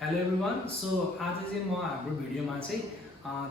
Hello everyone. So आज चाहिँ म हाम्रो भिडियोमा चाहिँ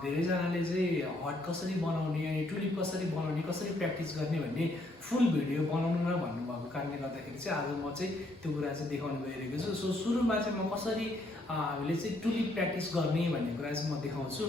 धेरैजनाले चाहिँ हट कसरी बनाउने अनि टुलिप कसरी बनाउने कसरी प्र्याक्टिस गर्ने भन्ने फुल भिडियो बनाउनु न भन्नुभएको कारणले गर्दाखेरि चाहिँ आज म चाहिँ त्यो कुरा चाहिँ देखाउन गइरहेको छु। सो सुरुमा चाहिँ म कसरी हामीले चाहिँ टुलिप प्र्याक्टिस गर्ने भन्ने कुरा चाहिँ म देखाउँछु।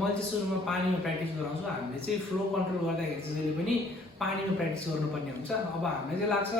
मैले चाहिँ सुरुमा पानीमा प्र्याक्टिस गराउँछु। हामीले चाहिँ फ्लो कन्ट्रोल गर्दाखेरि चाहिँ जहिले पनि पानीमा प्र्याक्टिस गर्नुपर्ने हुन्छ। अब हामीलाई चाहिँ लाग्छ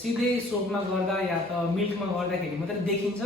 सिधै सोपमा गर्दा या त मिल्कमा गर्दाखेरि मात्रै देखिन्छ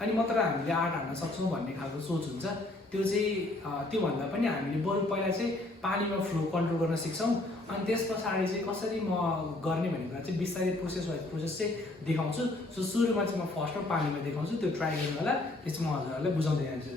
अनि मात्र हामीले आर्ट हाल्न सक्छौँ भन्ने खालको सोच हुन्छ। त्यो चाहिँ त्योभन्दा पनि हामीले बरु पहिला चाहिँ पानीमा फ्लो कन्ट्रोल गर्न सिक्छौँ अनि त्यस पछाडि चाहिँ कसरी म गर्ने भन्ने कुरा चाहिँ बिस्तारै प्रोसेस चाहिँ देखाउँछु। सो सुरुमा चाहिँ म फर्स्टमा पानीमा देखाउँछु, त्यो ट्राई गर्नु होला, त्यसमा म हजुरहरूलाई बुझाउँदै जान्छु।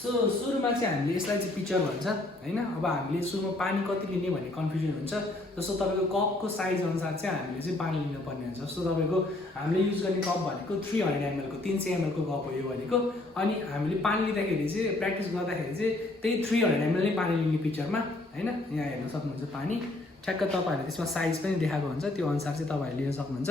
सो सुरुमा चाहिँ हामीले यसलाई चाहिँ पिक्चर भन्छ होइन। अब हामीले सुरुमा पानी कति लिने भन्ने कन्फ्युजन हुन्छ। जस्तो तपाईँको कपको साइज अनुसार चाहिँ हामीले चाहिँ पानी लिनुपर्ने हुन्छ। जस्तो तपाईँको हामीले युज गर्ने कप भनेको 300 ml को 300 ml को कप हो यो भनेको। अनि हामीले पानी लिँदाखेरि चाहिँ प्र्याक्टिस गर्दाखेरि चाहिँ त्यही 300 ml नै पानी लिने पिक्चरमा होइन। यहाँ हेर्न सक्नुहुन्छ पानी ठ्याक्क तपाईँहरूले त्यसमा साइज पनि देखाएको हुन्छ, त्यो अनुसार चाहिँ तपाईँहरूले लिन सक्नुहुन्छ।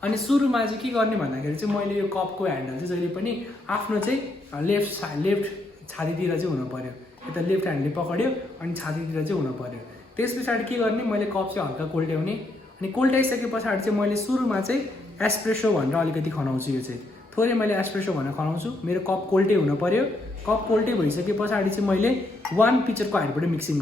अनि सुरुमा चाहिँ के गर्ने भन्दाखेरि चाहिँ मैले यो कपको ह्यान्डल चाहिँ जहिले पनि आफ्नो चाहिँ लेफ्ट छातीतिर चाहिँ हुनु पर्यो। यता लेफ्ट ह्यान्डले पक्ड्यो अनि छातीतिर चाहिँ हुनु पर्यो। त्यस पछाडि के गर्ने, मैले कप चाहिँ हल्का कोल्ट्याउने अनि कोल्ट्याइसके पछाडि चाहिँ मैले सुरुमा चाहिँ एस्प्रेसो भनेर अलिकति खनाउँछु। यो चाहिँ थोरै मैले एस्प्रेसो भनेर खनाउँछु। मेरो कप कोल्टे हुनु पर्यो। कप कोल्टे भइसके पछाडि चाहिँ मैले 1 पिक्चरको हाइटबाट मिक्सिङ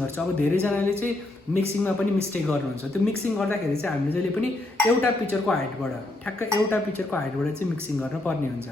गर्छु। अब धेरैजनाले चाहिँ मिक्सिङमा पनि मिस्टेक गर्नुहुन्छ। त्यो मिक्सिङ गर्दाखेरि चाहिँ हामीले जहिले पनि एउटा पिक्चरको हाइटबाट ठ्याक्क एउटा पिक्चरको हाइटबाट चाहिँ मिक्सिङ गर्नुपर्ने हुन्छ।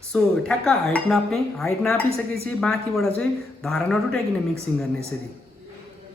सो ठ्याक्क हाइट नाप्ने, हाइट नापिसकेपछि माथिबाट चाहिँ धारा नटुटाइकन मिक्सिङ गर्ने, यसरी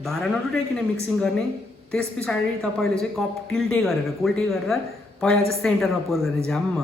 धारा नटुटाइकन मिक्सिङ गर्ने। त्यस पछाडि तपाईँले चाहिँ कप टिल्टे गरेर कोल्टे गरेर पहिला चाहिँ सेन्टरमा पोर गर्ने झ्याम्म,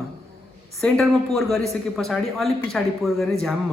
सेन्टरमा पोर गरिसके पछाडि अलिक पछाडि पोर गर्ने झ्याम्म,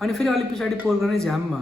अनि फेरि अलिक पछाडि पोर गर्ने झ्याम्म,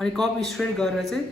अनि कप स्ट्रेट गरेर चाहिँ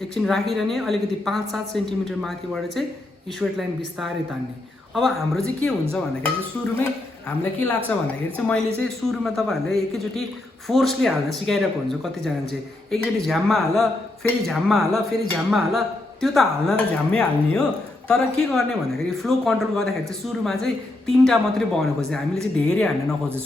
एकछिन राखिरहने। अलिकति 5-7 सेन्टिमिटर माथिबाट चाहिँ स्ट्रेट लाइन बिस्तारै तान्ने। अब हाम्रो चाहिँ के हुन्छ भन्दाखेरि चाहिँ सुरुमै हामीलाई के लाग्छ भन्दाखेरि चाहिँ मैले चाहिँ सुरुमा तपाईँहरूलाई एकैचोटि फोर्सले हाल्न सिकाइरहेको हुन्छ। कतिजनाले चाहिँ एकचोटि झ्याममा हाल, फेरि झ्याममा हाल, फेरि झ्याममा हाल, त्यो त हाल्न त झ्याम्मै हाल्ने हो। तर के गर्ने भन्दाखेरि फ्लो कन्ट्रोल गर्दाखेरि चाहिँ सुरुमा चाहिँ 3टा मात्रै बनाउन खोज्छ। हामीले चाहिँ धेरै हाल्न नखोज्छ।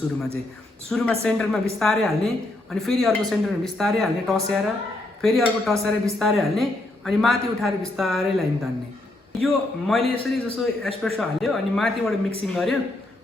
सुरुमा सेन्टरमा बिस्तारै हाल्ने, अनि फेरि अर्को सेन्टरमा बिस्तारै हाल्ने टस्याएर, फेरि अर्को टस्याएर बिस्तारै हाल्ने, अनि माथि उठाएर बिस्तारै लाइन तान्ने। यो मैले यसरी जस्तो एस्प्रेसो हाल्यो अनि माथिबाट मिक्सिङ गऱ्यो,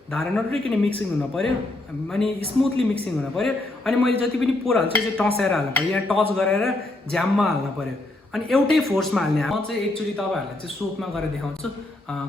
धारा नटुटिकन मिक्सिङ हुनु पऱ्यो अनि स्मुथली मिक्सिङ हुनु पऱ्यो। अनि मैले जति पनि पोर हाल्छु चाहिँ टस्याएर हाल्नु पऱ्यो, यहाँ टच गरेर झ्याममा हाल्नु पऱ्यो अनि एउटै फोर्समा हाल्ने। म चाहिँ एकचोटि तपाईँहरूलाई चाहिँ सोपमा गरेर देखाउँछु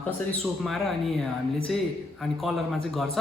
कसरी सोपमा र अनि हामीले चाहिँ अनि कलरमा चाहिँ गर्छ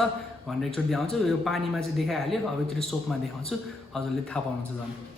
भनेर एकचोटि देखाउँछु। यो पानीमा चाहिँ देखाइहाल्यो, अब एकचोटि सोपमा देखाउँछु, हजुरले थाहा पाउनुहुन्छ झन्।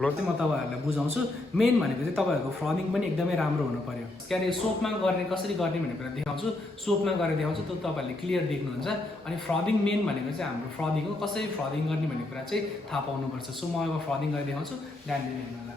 चाहिँ म तपाईँहरूलाई बुझाउँछु। मेन भनेको चाहिँ तपाईँहरूको फ्रदिङ पनि एकदमै राम्रो हुनु पऱ्यो। के अरे सोपमा गर्ने कसरी गर्ने भन्ने कुरा देखाउँछु, सोपमा गरेर देखाउँछु, त्यो तपाईँहरूले क्लियर देख्नुहुन्छ। अनि फ्रदिङ मेन भनेको चाहिँ हाम्रो फ्रदिङ हो, कसरी फ्रदिङ गर्ने भन्ने कुरा चाहिँ थाहा पाउनुपर्छ। सो म अब फ्रदिङ गरेर देखाउँछु, ध्यान दिनु होला।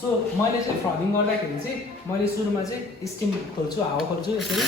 सो मैले चाहिँ फ्रदिङ गर्दाखेरि चाहिँ मैले सुरुमा चाहिँ स्टिम खोल्छु, हावा खोल्छु यसरी।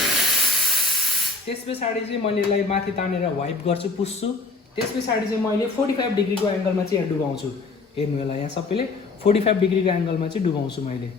त्यस पछाडि चाहिँ मैले यसलाई माथि तानेर वाइप गर्छु, पुस्छु। त्यस पछाडि चाहिँ मैले 45 डिग्रीको एङ्गलमा चाहिँ यहाँ डुबाउँछु। हेर्नु होला, यहाँ सबैले 45 डिग्रीको एङ्गलमा चाहिँ डुबाउँछु मैले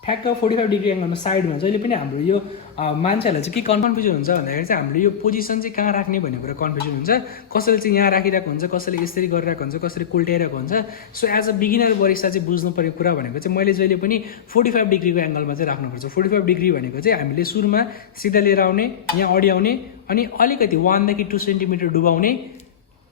ठ्याक्क 45 डिग्री एङ्गलमा साइडमा। जहिले पनि हाम्रो यो मान्छेहरूलाई चाहिँ के कन्फ्युजन हुन्छ भन्दाखेरि चाहिँ हाम्रो यो पोजिसन चाहिँ कहाँ राख्ने भन्ने कुरा कन्फ्युजन हुन्छ। कसैले चाहिँ यहाँ राखिरहेको हुन्छ, कसैले यसरी गरिरहेको हुन्छ, कसैले कोल्ट्याइरहेको हुन्छ। So as a beginner barista चाहिँ बुझ्नुपर्ने कुरा भनेको चाहिँ मैले जहिले पनि 45 डिग्रीको एङ्गलमा चाहिँ राख्नुपर्छ। 45 डिग्री भनेको चाहिँ हामीले सुरुमा सिधा लिएर आउने, यहाँ अड्याउने, अनि अलिकति 1 देखि 2 सेन्टिमिटर डुबाउने।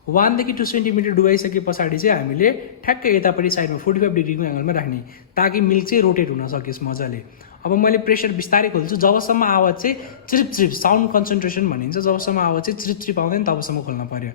1 देखि 2 सेन्टिमिटर डुबाइसके पछाडि चाहिँ हामीले ठ्याक्कै यतापट्टि साइडमा 45 डिग्रीको एङ्गलमा राख्ने, ताकि मिल्क चाहिँ रोटेट हुन सकोस् मजाले। अब मैले प्रेसर बिस्तारै खोल्छु, जबसम्म आवाज चाहिँ चिरिप साउन्ड कन्सन्ट्रेसन भनिन्छ, जबसम्म आवाज चाहिँ चिरिप आउँदैन तबसम्म खोल्न पर्यो।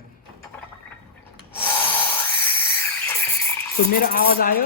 सो मेरो आवाज आयो,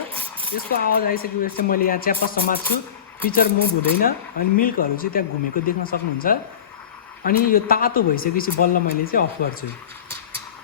यसको आवाज आइसकेपछि चाहिँ मैले यहाँ च्याप्पा समात्छु, पिक्चर मुभ हुँदैन अनि मिल्कहरू चाहिँ त्यहाँ घुमेको देख्न सक्नुहुन्छ। अनि यो तातो भइसकेपछि बल्ल मैले चाहिँ अफ गर्छु।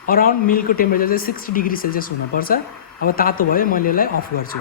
अराउन्ड मिल्कको टेम्परेचर चाहिँ 60 डिग्री सेल्सियस हुनुपर्छ। अब तातो भयो, मैले यसलाई अफ गर्छु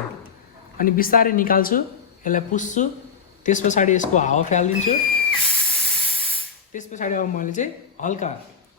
अनि बिस्तारै निकाल्छु, यसलाई पुस्छु। त्यस पछाडि यसको हावा फालिदिन्छु। त्यस पछाडि अब मैले चाहिँ हल्का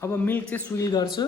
अब मिल्क चाहिँ सुइल गर्छु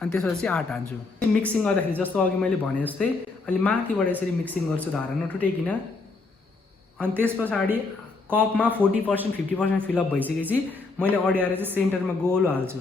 अनि त्यसपछि चाहिँ आँट हान्छु। मिक्सिङ गर्दाखेरि जस्तो अघि मैले भने जस्तै अहिले माथिबाट यसरी मिक्सिङ गर्छु धारा नटुटाइकन। अनि त्यस पछाडि कपमा 40% 50% फिलअप भइसकेपछि मैले अड्याएर चाहिँ सेन्टरमा गोलो हाल्छु।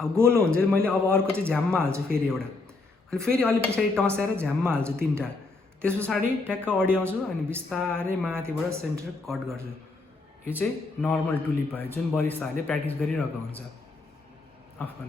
अब गोलो हुन्छ मैले अब अर्को चाहिँ झ्याममा हाल्छु फेरि एउटा, अनि फेरि अलिक पछाडि टसाएर झ्याममा हाल्छु 3टा। त्यस पछाडि ट्याक्क अड्याउँछु अनि बिस्तारै माथिबाट सेन्टर कट गर्छु। यो चाहिँ नर्मल टुलिप भयो जुन बरिस्ताहरूले प्र्याक्टिस गरिरहेको हुन्छ।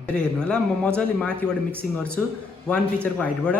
फेरि हेर्नु होला, म मजाले माथिबाट मिक्सिङ गर्छु 1 पिचरको हाइटबाट।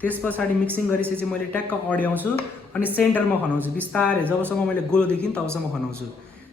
त्यस पछाडि मिक्सिङ गरेपछि मैले ट्याक्क अड्याउँछु अनि सेन्टरमा खनाउँछु बिस्तारै, जबसम्म मैले गोलो देखिन तबसम्म खनाउँछु।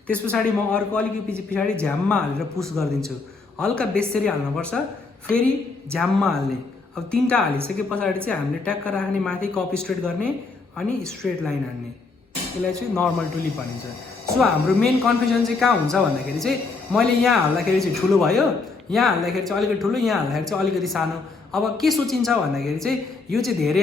त्यस पछाडि म अर्को अलिकति पछाडि झ्याममा हालेर पुस गरिदिन्छु। हल्का बेसरी हाल्नुपर्छ, फेरि झ्याममा हाल्ने। अब 3टा हालिसके पछाडि चाहिँ हामीले ट्याक्क राख्ने, माथि कप स्ट्रेट गर्ने अनि स्ट्रेट लाइन हान्ने। यसलाई चाहिँ नर्मल टुलिप भनिन्छ। सो हाम्रो मेन कन्फ्युजन चाहिँ कहाँ हुन्छ भन्दाखेरि चाहिँ मैले यहाँ हाल्दाखेरि चाहिँ ठुलो भयो, यहाँ हाल्दाखेरि चाहिँ अलिकति ठुलो, यहाँ हाल्दाखेरि चाहिँ अलिकति सानो। अब के सोचिन्छ भन्दाखेरि चाहिँ यो चाहिँ धेरै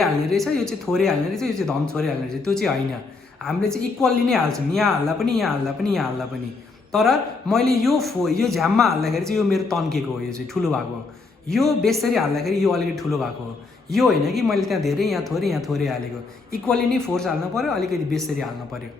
हाल्ने रहेछ, यो चाहिँ थोरै हाल्ने रहेछ, यो चाहिँ धम थोरै हाल्ने रहेछ। त्यो चाहिँ होइन, हामीले चाहिँ इक्वल्ली नै हाल्छौँ, यहाँ हाल्दा पनि, यहाँ हाल्दा पनि, यहाँ हाल्दा पनि। तर मैले यो झ्याममा हाल्दाखेरि चाहिँ यो मेरो तन्केको हो, यो चाहिँ ठुलो भएको हो। यो बेसरी हाल्दाखेरि यो अलिकति ठुलो भएको हो। यो होइन कि मैले त्यहाँ धेरै यहाँ थोरै हालेको। इक्वली नै फोर्स हाल्नु पऱ्यो, अलिकति बेसरी हाल्नु पऱ्यो।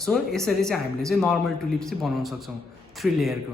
सो यसरी चाहिँ हामीले चाहिँ नर्मल टुलिप चाहिँ बनाउन सक्छौँ 3 लेयरको।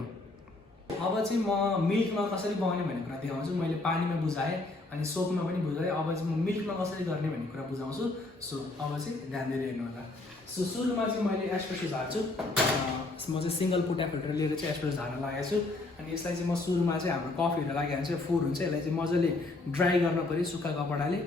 अब चाहिँ म मिल्कमा कसरी बनाउने भन्ने कुरा देखाउँछु। मैले पानीमा बुझाएँ अनि सोपमा पनि बुझाएँ, अब चाहिँ म मिल्कमा कसरी गर्ने भन्ने कुरा बुझाउँछु। सो अब चाहिँ ध्यान दिएर हेर्नु होला। सो सुरुमा चाहिँ मैले एस्प्रेसो झार्छु। म चाहिँ सिङ्गल पुटा फिल्टर लिएर चाहिँ एस्प्रेसो झार्न लागेको छु। अनि यसलाई चाहिँ म सुरुमा चाहिँ हाम्रो कफीहरू लागि चाहिँ फोर हुन्छ, यसलाई चाहिँ मजाले ड्राई गर्न पऱ्यो सुक्खा कपडाले।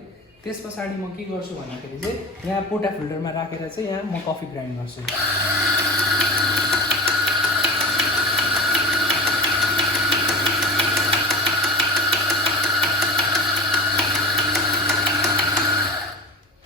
त्यस पछाडि म के गर्छु भन्दाखेरि चाहिँ यहाँ पोटा फिल्टरमा राखेर चाहिँ यहाँ म कफी ग्राइन्ड गर्छु।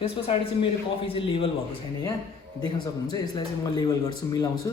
त्यस पछाडि चाहिँ मेरो कफी चाहिँ लेभल भएको छैन, यहाँ देख्न सक्नुहुन्छ। यसलाई चाहिँ म लेभल गर्छु, मिलाउँछु।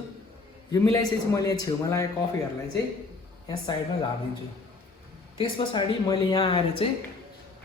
यो मिलाइसकेपछि मैले यहाँ छेउमा लागेको कफीहरूलाई चाहिँ यहाँ साइडमा झारिदिन्छु। त्यस पछाडि मैले यहाँ आएर चाहिँ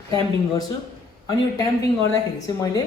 ट्याम्पिङ गर्छु। अनि यो ट्याम्पिङ गर्दाखेरि चाहिँ मैले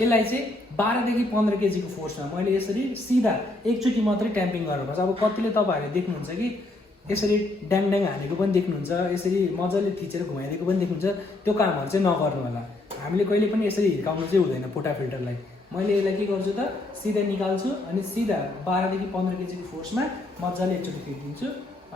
यसलाई चाहिँ 12 देखि 15 केजीको फोर्समा मैले यसरी सिधा एकचोटि मात्रै ट्याम्पिङ गर्नुपर्छ। अब कतिले तपाईँहरूले देख्नुहुन्छ कि यसरी ड्याङ हानेको पनि देख्नुहुन्छ, यसरी मजाले थिचेर घुमाइदिएको पनि देख्नुहुन्छ। त्यो कामहरू चाहिँ नगर्नु होला। हामीले कहिले पनि यसरी हिर्काउनु चाहिँ हुँदैन पोटा फिल्टरलाई। मैले यसलाई के गर्छु त सिधा निकाल्छु अनि सिधा 12 देखि 15 केजीको फोर्समा मजाले एकचोटि फिटिदिन्छु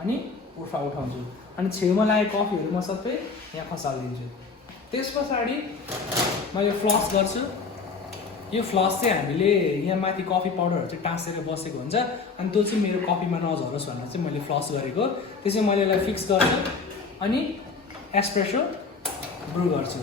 अनि उठाउँछु। अनि छेउमा लागेको कफीहरू म सबै यहाँ खसालिदिन्छु। त्यस पछाडि मैले फ्लस गर्छु। यो फ्लस चाहिँ हामीले यहाँ माथि कफी पाउडरहरू चाहिँ टाँसेर बसेको हुन्छ, अनि त्यो चाहिँ मेरो कफीमा नझरोस् भनेर चाहिँ मैले फ्लस गरेको। त्यसै मैले यसलाई फिक्स गर्छु अनि एस्प्रेसो ब्रु गर्छु।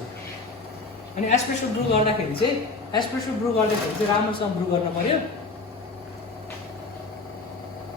अनि एस्प्रेसो ब्रु गर्दाखेरि चाहिँ राम्रोसँग ब्रु गर्न पर्यो।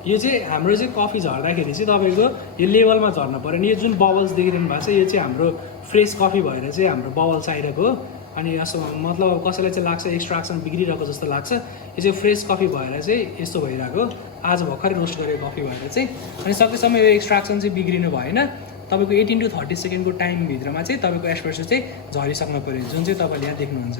यो चाहिँ हाम्रो चाहिँ कफी झर्दाखेरि चाहिँ तपाईँको यो लेभलमा झर्न पऱ्यो। अनि यो जुन बबल्स देखिरहनु भएको छ यो चाहिँ हाम्रो फ्रेस कफी भएर चाहिँ हाम्रो बबल्स आइरहेको हो। अनि यसो मतलब कसैलाई चाहिँ लाग्छ एक्सट्राक्सन बिग्रिरहेको जस्तो लाग्छ, यो चाहिँ फ्रेस कफी भएर चाहिँ यस्तो भइरहेको, आज भर्खरै रोस्ट गरेको कफी भएर चाहिँ। अनि सकेसम्म यो एक्सट्राक्सन चाहिँ बिग्रिनु भएन। तपाईँको 18 to 30 सेकेन्डको टाइमभित्रमा चाहिँ तपाईँको एस्प्रेसो चाहिँ झरिसक्नु पऱ्यो, जुन चाहिँ तपाईँले यहाँ देख्नुहुन्छ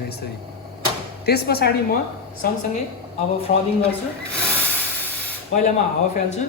यसरी। त्यस पछाडि म सँगसँगै अब फ्रदिङ गर्छु। पहिला म हावा फाल्छु,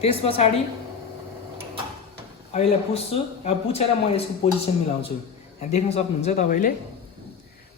त्यस पछाडि अहिले पुस्छु। अब पुछेर म यसको पोजिसन मिलाउँछु। यहाँ देख्न सक्नुहुन्छ तपाईँले,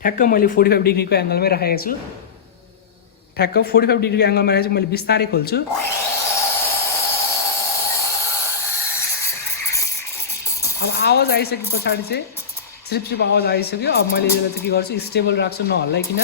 ठ्याक्क मैले 45 डिग्रीको एङ्गलमै राखेको छु। ठ्याक्क 45 डिग्रीको एङ्गलमा राखेको छु। मैले बिस्तारै खोल्छु। अब आवाज आइसके पछाडि चाहिँ छिप आवाज आइसक्यो। अब मैले यसलाई चाहिँ के गर्छु, स्टेबल राख्छु नहल्लाइकन।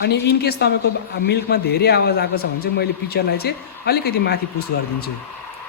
अनि इनकेस तपाईँको मिल्कमा धेरै आवाज आएको छ भने चाहिँ मैले पिक्चरलाई चाहिँ अलिकति माथि पुस गरिदिन्छु,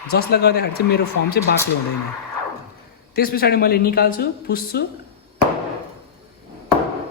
जसले गर्दाखेरि चाहिँ मेरो फर्म चाहिँ बाक्लो हुँदैन। त्यस पछाडि मैले निकाल्छु, पुस्छु।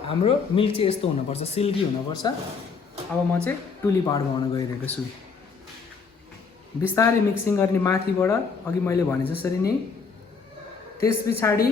हाम्रो मिल्क चाहिँ यस्तो हुनुपर्छ, सिल्की हुनुपर्छ। अब म चाहिँ टुलिप आर्ट बनाउन गइरहेको छु। बिस्तारै मिक्सिङ गर्ने माथिबाट, अघि मैले भने जसरी नै। त्यस पछाडि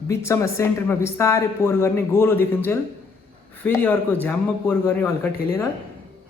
बिचमा सेन्टरमा बिस्तारै पोर गर्ने, गोलो देखिन्छ। फेरि अर्को झ्याममा पोर गर्ने हल्का ठेलेर,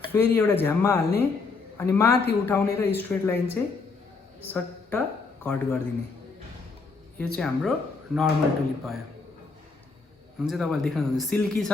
फेरि एउटा झ्याममा हाल्ने अनि माथि उठाउने र स्ट्रेट लाइन चाहिँ सट्ट कट गरिदिने। यो चाहिँ हाम्रो नर्मल टुलिप भयो। हुन्छ, तपाईँले देख्नुहुन्छ सिल्की छ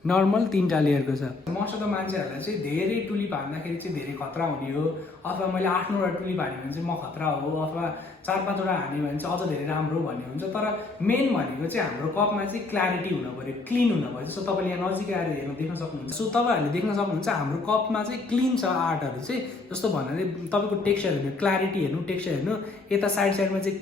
नर्मल 3टा लेयरको छ। मोस्ट अफ द मान्छेहरूलाई चाहिँ धेरै टुलिप हान्दाखेरि चाहिँ धेरै खतरा हुने हो, अथवा मैले 8-9वटा टुलिप हाने भने चाहिँ म खतरा हो, अथवा 4-5वटा हाने भने चाहिँ अझ धेरै राम्रो भन्ने हुन्छ। तर मेन भनेको चाहिँ हाम्रो कपमा चाहिँ क्ल्यारिटी हुनु पऱ्यो, क्लिन हुनु पऱ्यो। जस्तो तपाईँले यहाँ नजिकै आएर हेर्न देख्न सक्नुहुन्छ। सो तपाईँहरूले देख्न सक्नुहुन्छ हाम्रो कपमा चाहिँ क्लिन छ आर्टहरू चाहिँ। जस्तो भन्नाले तपाईँको टेक्सचर हेर्नु, क्ल्यारिटी हेर्नु, टेक्सचर हेर्नु, यता साइडमा चाहिँ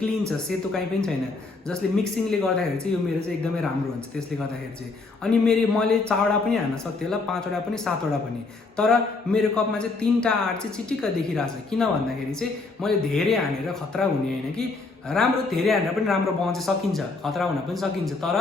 क्लिन छ, सेतो काहीँ पनि छैन, जसले मिक्सिङले गर्दाखेरि चाहिँ यो मेरो चाहिँ एकदमै राम्रो हुन्छ। त्यसले गर्दाखेरि चाहिँ अनि मैले 4वटा पनि हान्न सक्थेँ होला, 5वटा पनि, 7वटा पनि, तर मेरो कपमा चाहिँ 3टा आर्ट चाहिँ चिटिक्क देखिरहेछ। किन भन्दाखेरि चाहिँ मैले धेरै हानेर खतरा हुने होइन कि, राम्रो धेरै हानेर पनि राम्रो बनाउन सकिन्छ, खतरा हुन पनि सकिन्छ। तर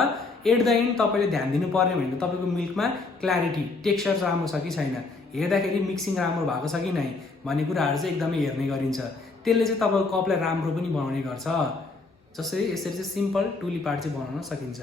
एट द एन्ड तपाईँले ध्यान दिनुपर्ने भनेको तपाईँको मिल्कमा क्ल्यारिटी, टेक्सचर राम्रो छ कि छैन, हेर्दाखेरि मिक्सिङ राम्रो भएको छ कि नै भन्ने कुराहरू चाहिँ एकदमै हेर्ने गरिन्छ। त्यसले चाहिँ तपाईँको कपलाई राम्रो पनि बनाउने गर्छ। जसरी यसरी चाहिँ सिम्पल टुलिप आर्ट चाहिँ बनाउन सकिन्छ।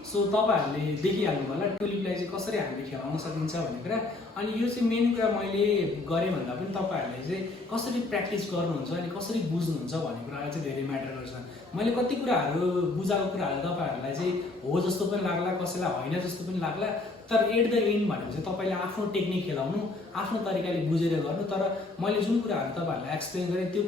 सो तपाईँहरूले देखिहाल्नु होला टुलिपलाई चाहिँ कसरी हामीले खेलाउन सकिन्छ भन्ने कुरा। अनि यो चाहिँ मेन कुरा मैले गरेँ भन्दा पनि तपाईँहरूले चाहिँ कसरी प्र्याक्टिस गर्नुहुन्छ अनि कसरी बुझ्नुहुन्छ भन्ने कुरालाई चाहिँ धेरै म्याटर गर्छ। मैले कति कुराहरू बुझाएको कुराहरू तपाईँहरूलाई चाहिँ हो जस्तो पनि लाग्ला, कसैलाई होइन जस्तो पनि लाग्ला, तर एट द एन्ड भनेको चाहिँ तपाईँले आफ्नो टेक्निक खेलाउनु, आफ्नो तरिकाले बुझेर गर्नु। तर मैले जुन कुराहरू तपाईँहरूलाई एक्सप्लेन गरेँ त्यो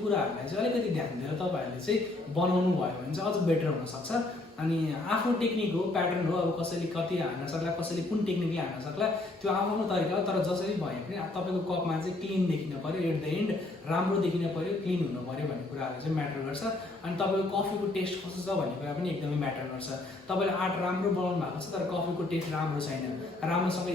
कुराहरूलाई चाहिँ अलिकति ध्यान दिएर तपाईँहरूले चाहिँ बनाउनु भयो भने चाहिँ अझ बेटर हुनसक्छ। अनि आफ्नो टेक्निक हो, प्याटर्न हो, अब कसैले कति हान्न सक्ला, कसैले कुन टेक्निकले हान्न सक्ला, त्यो आफ्नो तरिका हो। तर जसरी भए पनि तपाईँको कपमा चाहिँ क्लिन देखिन पऱ्यो, एट द एन्ड राम्रो देखिन पऱ्यो, क्लिन हुनु पऱ्यो भन्ने कुराहरू चाहिँ म्याटर गर्छ। अनि तपाईँको कफीको टेस्ट कस्तो छ भन्ने कुरा पनि एकदमै म्याटर गर्छ। तपाईँले आर्ट राम्रो बनाउनु भएको छ तर कफीको टेस्ट राम्रो छैन, राम्रोसँग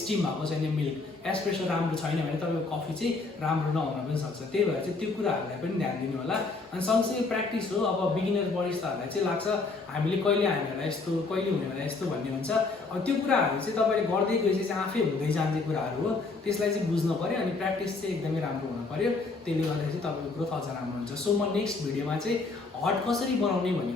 स्टिम भएको छैन, मिल्क एस्प्रेसो राम्रो छैन भने तपाईँको कफी चाहिँ राम्रो नहुन पनि सक्छ। त्यही भएर चाहिँ त्यो कुराहरूलाई पनि ध्यान दिनु होला। अनि सँगसँगै प्र्याक्टिस हो। अब बिगिनर बरिस्ताहरूलाई चाहिँ लाग्छ हामीले कहिले हामीहरूलाई यस्तो, कहिले हुने बेला यस्तो भन्ने हुन्छ। अब त्यो कुराहरू चाहिँ तपाईँले गर्दै गएपछि चाहिँ आफै हुँदै जाने कुराहरू हो, त्यसलाई चाहिँ बुझ्नु पऱ्यो। अनि प्र्याक्टिस चाहिँ एकदमै राम्रो हुनु पऱ्यो, त्यसले गर्दाखेरि चाहिँ तपाईँको ग्रोथ अझ राम्रो हुन्छ। सो म नेक्स्ट भिडियोमा चाहिँ हट कसरी बनाउने भन्ने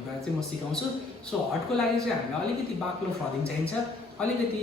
कुरा चाहिँ म सिकाउँछु। सो हटको लागि चाहिँ हामीलाई अलिकति बाक्लो फ्रदिङ चाहिन्छ, अलिकति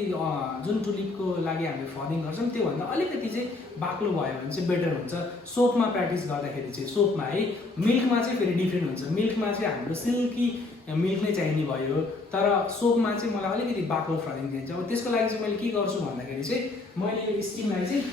जुन टुलिपको लागि हामीले फ्रदिङ गर्छौँ त्योभन्दा अलिकति चाहिँ बाक्लो भयो भने चाहिँ बेटर हुन्छ। सोपमा प्र्याक्टिस गर्दाखेरि चाहिँ, सोपमा है, मिल्कमा चाहिँ फेरि डिफ्रेन्ट हुन्छ। मिल्कमा चाहिँ हाम्रो सिल्की मिल्क नै चाहिने भयो, तर सोपमा चाहिँ मलाई अलिकति बाक्लो फ्रदिङ दिन्छ। अब त्यसको लागि चाहिँ मैले के गर्छु भन्दाखेरि चाहिँ मैले यो स्टिमलाई चाहिँ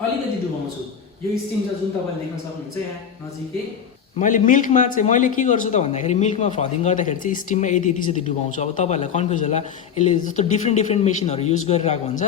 अलिकति डुबाउँछु। यो स्टिम छ जुन तपाईँले देख्न सक्नुहुन्छ यहाँ नजिकै। मैले मिल्कमा चाहिँ मैले के गर्छु त भन्दाखेरि मिल्कमा फ्रदिङ गर्दाखेरि चाहिँ स्टिममा यति जति डुबाउँछु। अब तपाईँहरूलाई कन्फ्युज होला, यसले जस्तो डिफ्रेन्ट मेसिनहरू युज गरिरहेको हुन्छ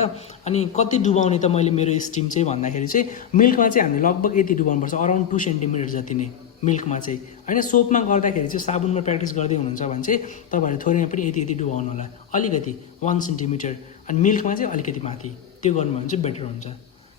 अनि कति डुबाउने त मैले मेरो स्टिम चाहिँ भन्दाखेरि चाहिँ मिल्कमा चाहिँ हामीले लगभग यति डुबाउनुपर्छ, अराउन्ड 2 सेन्टिमिटर जति नै मिल्कमा चाहिँ होइन। सोपमा गर्दाखेरि चाहिँ साबुनमा प्र्याक्टिस गर्दै हुनुहुन्छ भने चाहिँ तपाईँहरूले थोरैमा पनि यति डुबाउनु होला, अलिकति 1 सेन्टिमिटर। अनि मिल्कमा चाहिँ अलिकति माथि, त्यो गर्नुभयो भने चाहिँ बेटर हुन्छ।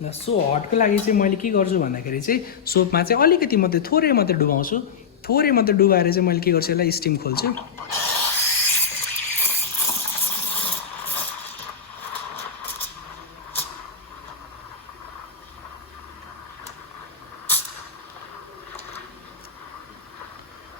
ल सो हटको लागि चाहिँ मैले के गर्छु भन्दाखेरि चाहिँ सोपमा चाहिँ अलिकति मात्रै, थोरै मात्रै डुबाउँछु। थोरै मात्रै डुबाएर चाहिँ मैले के गर्छु, यसलाई स्टिम खोल्छु।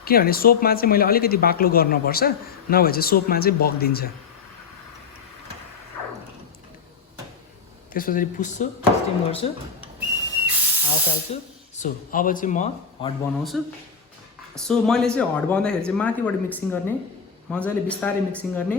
किनभने सोपमा चाहिँ मैले अलिकति बाक्लो गर्नुपर्छ, नभए चाहिँ सोपमा चाहिँ बग्दिन्छ। त्यस पछाडि पुस्छु, स्टिम गर्छु, हावा फाल्छु। सो अब चाहिँ म हट बनाउँछु। सो मैले चाहिँ हट बनाउँदाखेरि चाहिँ माथिबाट मिक्सिङ गर्ने, मजाले बिस्तारै मिक्सिङ गर्ने।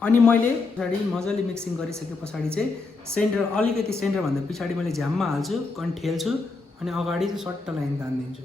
अनि मैले पछाडि मजाले मिक्सिङ गरिसके पछाडि चाहिँ सेन्टर, अलिकति सेन्टरभन्दा पछाडि मैले झ्याममा हाल्छु, अनि ठेल्छु, अनि अगाडि चाहिँ सट्ट लाइन तानिदिन्छु।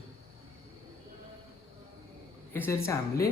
यसरी चाहिँ हामीले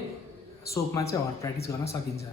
सोपमा चाहिँ हट प्र्याक्टिस गर्न सकिन्छ।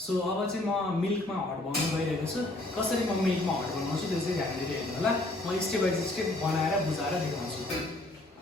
सो अब चाहिँ म मिल्कमा हट बनाउन गइरहेको छु। कसरी म मिल्कमा हट बनाउँछु त्यो चाहिँ ध्यान दिएर हेर्नु होला। म स्टेप बाई स्टेप बनाएर बुझाएर देखाउँछु।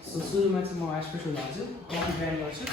सो सुरुमा चाहिँ म एस्प्रेसो हाल्छु, कफी ग्राइन्ड गर्छु।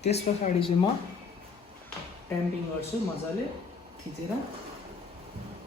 त्यस पछाडि चाहिँ म ट्याम्पिङ गर्छु मजाले थिचेर।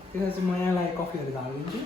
त्यसमा चाहिँ म यहाँलाई कफीहरू हालिदिन्छु,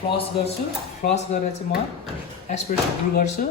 फ्लस गर्छु। फ्लस गरेर चाहिँ म एस्प्रेसो ब्रु गर्छु।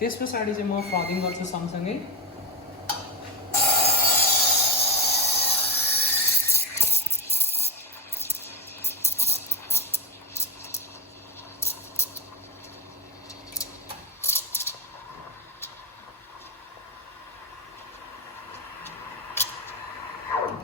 त्यस पछाडि चाहिँ म फ्रदिङ गर्छु सँगसँगै।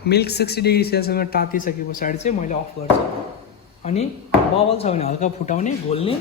मिल्क 60 डिग्री सेल्सियसमा तातिसके पछाडि चाहिँ मैले अफ गर्छु अनि बबल छ भने हल्का फुटाउने घोल्ने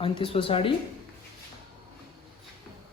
अनि त्यस पछाडि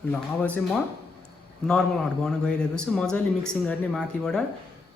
ल अब चाहिँ म नर्मल हट बनाउन गइरहेको छु मजाले मिक्सिङ गर्ने माथिबाट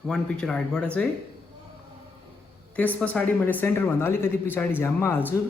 1 पिक्चर हाइटबाट चाहिँ त्यस पछाडि मैले सेन्टरभन्दा अलिकति पछाडि झ्याममा हाल्छु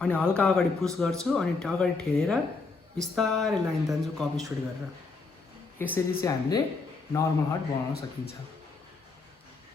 अनि हल्का अगाडि पुस गर्छु अनि अगाडि ठेलेर बिस्तारै लाइन तान्छु कप स्ट्रेट गरेर यसरी चाहिँ हामीले नर्मल हट बनाउन सकिन्छ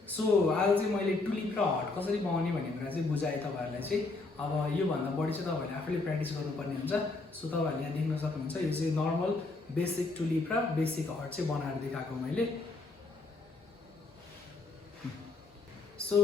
सो आज चाहिँ मैले टुलिप र हट कसरी बनाउने भन्ने कुरा चाहिँ बुझाएँ तपाईँहरूलाई चाहिँ अब योभन्दा बढी चाहिँ तपाईँहरूले आफैले प्र्याक्टिस गर्नुपर्ने हुन्छ सो तपाईँहरूले यहाँ देख्न सक्नुहुन्छ यो चाहिँ नर्मल बेसिक टुलिप र बेसिक हट चाहिँ बनाएर देखाएको मैले सो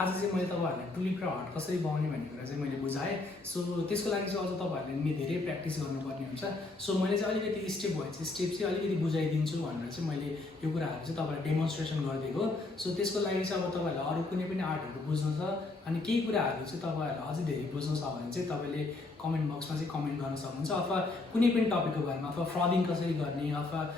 आज चाहिँ मैले तपाईँहरूलाई टुलिप र हट कसरी बनाउने भन्ने कुरा चाहिँ मैले बुझाएँ सो त्यसको लागि चाहिँ अझ तपाईँहरूले धेरै प्र्याक्टिस गर्नुपर्ने हुन्छ सो मैले चाहिँ अलिकति स्टेप वाइज स्टेप चाहिँ अलिकति बुझाइदिन्छु भनेर चाहिँ मैले यो कुराहरू चाहिँ तपाईँलाई डेमोन्स्ट्रेसन गरिदिएको सो त्यसको लागि चाहिँ अब तपाईँहरूलाई अरू कुनै पनि आर्टहरू बुझ्नु छ अनि केही कुराहरू चाहिँ तपाईँहरूलाई अझै धेरै बुझ्नु छ भने चाहिँ तपाईँले कमेन्ट बक्समा चाहिँ कमेन्ट गर्न सक्नुहुन्छ अथवा कुनै पनि टपिकको बारेमा अथवा फ्रदिङ कसरी गर्ने अथवा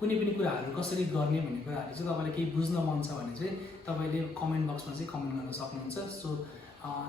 कुनै पनि कुराहरू कसरी गर्ने भन्ने कुराहरू चाहिँ तपाईँलाई केही बुझ्न मन छ भने चाहिँ तपाईँले कमेन्ट बक्समा चाहिँ कमेन्ट गर्न सक्नुहुन्छ सो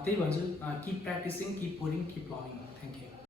त्यही भन्छु keep practising keep pouring keep loving thank you